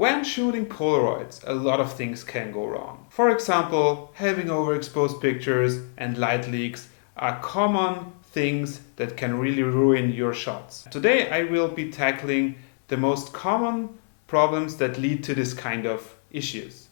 When shooting Polaroids, a lot of things can go wrong. For example, having overexposed pictures and light leaks are common things that can really ruin your shots. Today I will be tackling the most common problems that lead to this kind of issues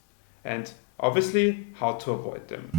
and obviously how to avoid them.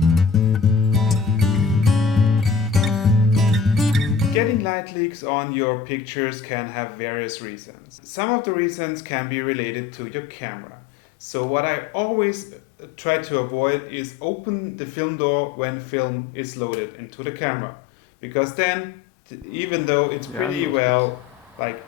Getting light leaks on your pictures can have various reasons. Some of the reasons can be related to your camera. So what I always try to avoid is open the film door when film is loaded into the camera. Because then, even though it's pretty well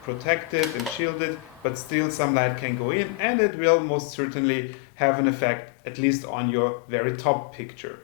protected and shielded, but still some light can go in and it will most certainly have an effect, at least on your very top picture.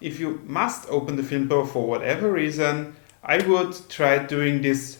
If you must open the film door for whatever reason, I would try doing this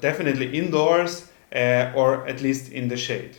definitely indoors or at least in the shade.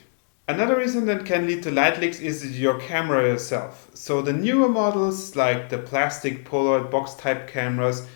Another reason that can lead to light leaks is your camera itself. So the newer models like the plastic Polaroid box type cameras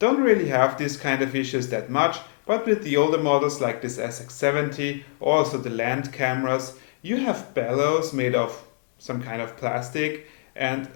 don't really have these kind of issues that much, but with the older models like this SX70 or also the land cameras, you have bellows made of some kind of plastic and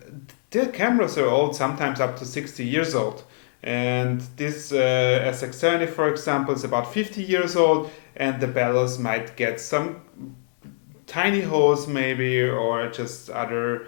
the cameras are old, sometimes up to 60 years old. And this SX70, for example, is about 50 years old and the bellows might get some tiny holes maybe or just other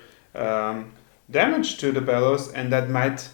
damage to the bellows, and that might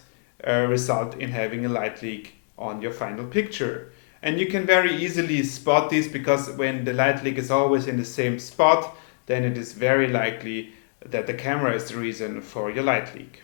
result in having a light leak on your final picture. And you can very easily spot this because when the light leak is always in the same spot, then it is very likely that the camera is the reason for your light leak.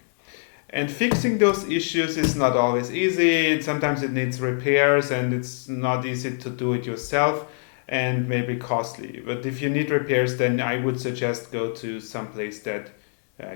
And fixing those issues is not always easy. Sometimes it needs repairs and it's not easy to do it yourself and maybe costly. But if you need repairs, then I would suggest go to some place that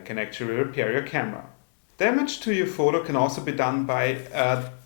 can actually repair your camera. Damage to your photo can also be done by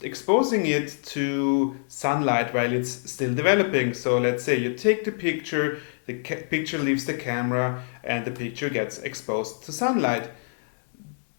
exposing it to sunlight while it's still developing. So let's say you take the picture leaves the camera and the picture gets exposed to sunlight.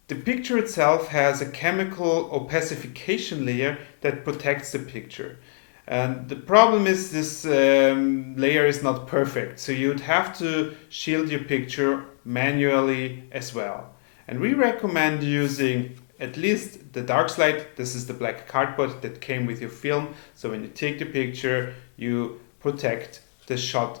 The picture itself has a chemical opacification layer that protects the picture. And the problem is this layer is not perfect, so you'd have to shield your picture manually as well. And we recommend using at least the dark slide. This is the black cardboard that came with your film. So when you take the picture, you protect the shot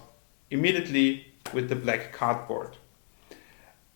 immediately with the black cardboard.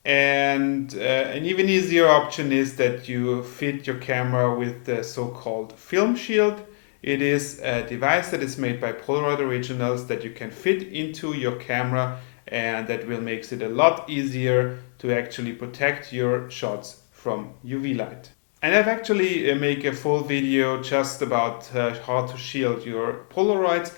And an even easier option is that you fit your camera with the so-called film shield. It is a device that is made by Polaroid Originals that you can fit into your camera, and that will make it a lot easier to actually protect your shots from UV light. And I've actually made a full video just about how to shield your Polaroids.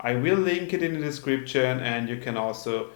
I will link it in the description and you can also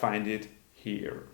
find it here.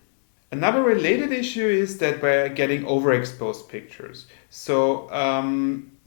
Another related issue is that by getting overexposed pictures. So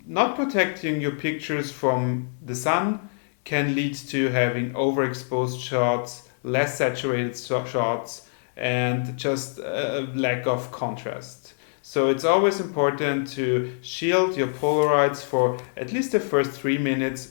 not protecting your pictures from the sun can lead to having overexposed shots, less saturated shots, and just a lack of contrast. So it's always important to shield your Polaroids for at least the first 3 minutes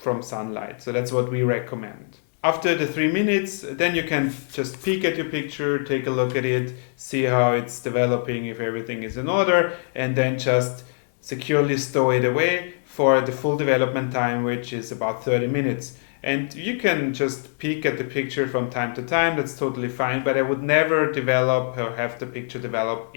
from sunlight. So that's what we recommend. After the 3 minutes, then you can just peek at your picture, take a look at it, see how it's developing, if everything is in order, and then just securely stow it away for the full development time, which is about 30 minutes. And you can just peek at the picture from time to time, that's totally fine, but I would never develop or have the picture develop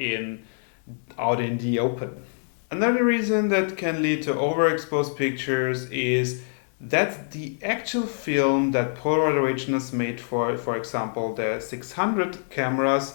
out in the open. Another reason that can lead to overexposed pictures is that the actual film that Polaroid Originals made for example, the 600 cameras,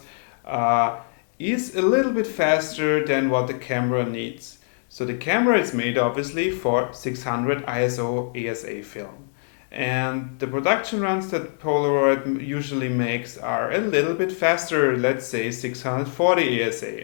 is a little bit faster than what the camera needs. So the camera is made obviously for 600 ISO ASA film. And the production runs that Polaroid usually makes are a little bit faster, let's say 640 ASA.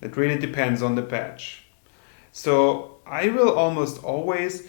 It really depends on the batch. So I will almost always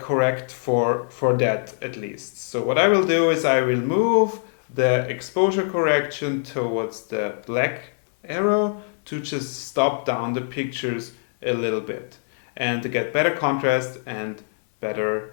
correct for that at least. So what I will do is I will move the exposure correction towards the black arrow to just stop down the pictures a little bit and to get better contrast and better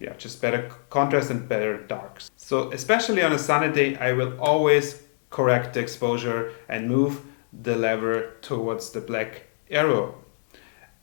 yeah, just better contrast and better darks. So especially on a sunny day, I will always correct the exposure and move the lever towards the black arrow.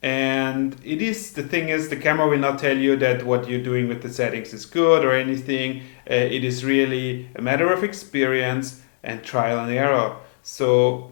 And the thing is, the camera will not tell you that what you're doing with the settings is good or anything. It is really a matter of experience and trial and error. So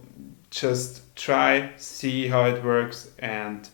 just try, see how it works, and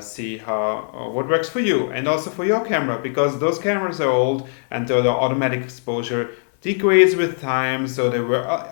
see how what works for you and also for your camera, because those cameras are old and the automatic exposure degrades with time, so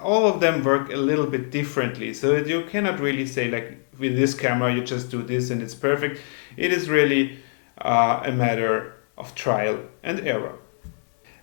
all of them work a little bit differently. So you cannot really say like with this camera you just do this and it's perfect. It is really a matter of trial and error.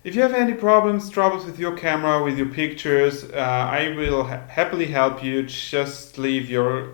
If you have any troubles with your camera, with your pictures, I will happily help you. Just leave your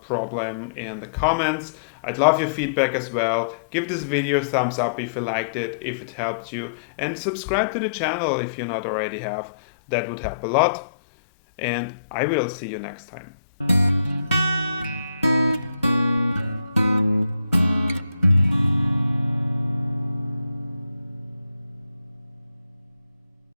problem in the comments. I'd love your feedback as well. Give this video a thumbs up if you liked it, if it helped you, and subscribe to the channel if you not already have. That would help a lot. And I will see you next time.